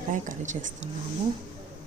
బెండకాయ కర్రీ చేస్తున్నాము.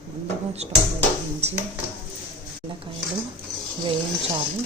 ముందుగా స్టవ్ వెలిగించి బెండకాయలు వేయించాలి.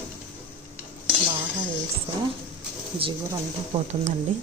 బాగా వేస్తే జిగురు అంతా పోతుందండి.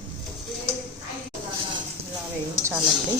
ఇలా వేయించాలండి.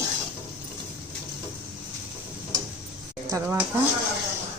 తర్వాత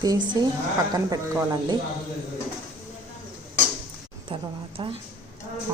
తీసి పక్కన పెట్టుకోవాలండి. తర్వాత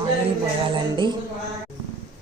ఆయిల్ పోయాలండి.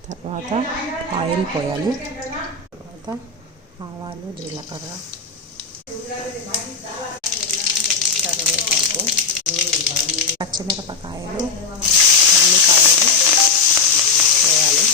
తర్వాత ఆవాలు, జీలకర్ర, కరివేపాకు, పచ్చిమిరపకాయలు, ఉల్లిపాయలు వేయాలి.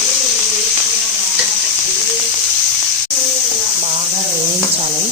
బాగా వేయించాలి.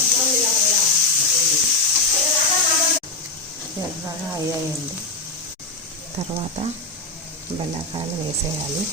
ఎర్రగా అయ్యాయండి. తర్వాత బెండకాయలు వేసేయాలి.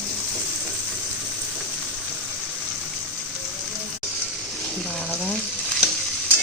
బాగా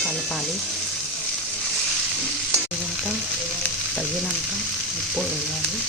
కలపాలి. తర్వాత తగినంత ఉప్పు వేయాలి.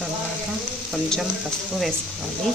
తర్వాత కొంచెం పసుపు వేసుకోవాలి.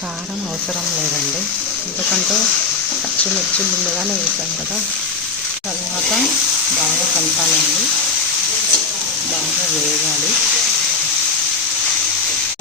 కారం అవసరం లేదండి, ఎందుకంటే పచ్చిమిర్చి ముందుగానే వేసాం కదా. తర్వాత బాగా కలపాలండి. బాగా వేయాలి.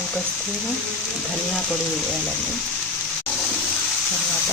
ఒక స్పూను ధనియా పొడి వేయాలండి. తర్వాత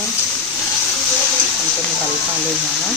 కొంచెం కలపాలి. బాగా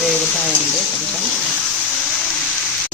వేగుతాయండి. కొంచెం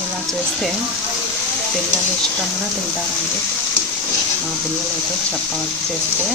ఇలా చేస్తే పిల్లలు ఇష్టంగా తింటారండి. మా పిల్లలైతే చపాతీ చేస్తే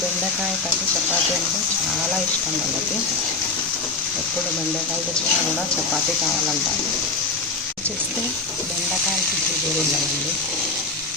బెండకాయ కర్రీ చపాతీ అంటే చాలా ఇష్టం వాళ్ళకి. ఎప్పుడు బెండకాయ తెచ్చినా కూడా చపాతీ కావాలంటారు. చేస్తే బెండకాయకి జిగురు ఉండదండి.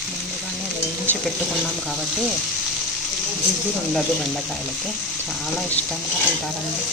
ముందుగానే వేయించి పెట్టుకున్నాం కాబట్టి జిగురు ఉండదు. బెండకాయలకి చాలా ఇష్టంగా తింటారండి.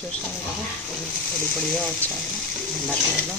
చూసాను కదా, పొడి పొడిగా వచ్చాయి బెండకాయలు.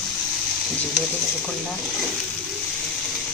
జిగురు లేకుండా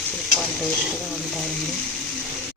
సూపర్ టేస్ట్గా ఉంటాయండి.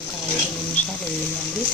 ఒక 5 నిమిషాలు వేయాలి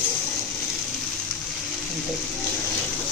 అంతే.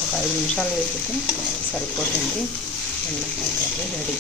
ఒక 5 నిమిషాలు వేగితే సరిపోతుంది. బెండకాయ కర్రీ రెడీ.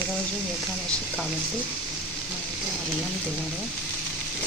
ఈరోజు ఏకాదశి కాబట్టి మా ఇంట్లో అన్నం తినరు.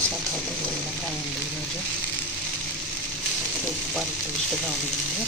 చపాతీ బెండకాయ అండి. ఈరోజు సూపర్ టేస్ట్గా ఉంటుంది.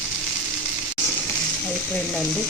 అయిపోయిందండి.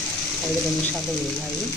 5 నిమిషాలు వేయాలి.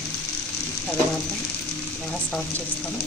తర్వాత గ్యాస్ ఆఫ్ చేస్తాము.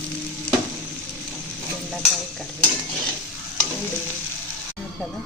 బెండకాయ కర్రీ రెడీ కదా.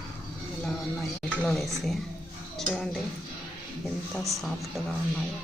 ఇలా ఉన్నాయి. ఇంట్లో వేసి చూడండి ఎంత సాఫ్ట్గా ఉన్నాయో.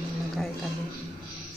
బెండకాయ కర్రీ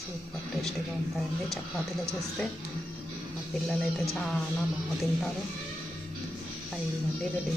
సూపర్ టేస్టీగా ఉంటాయండి. చపాతీలో చేస్తే మా పిల్లలైతే చాలా బాగా తింటారు. అయ్యిందండి రెడీ.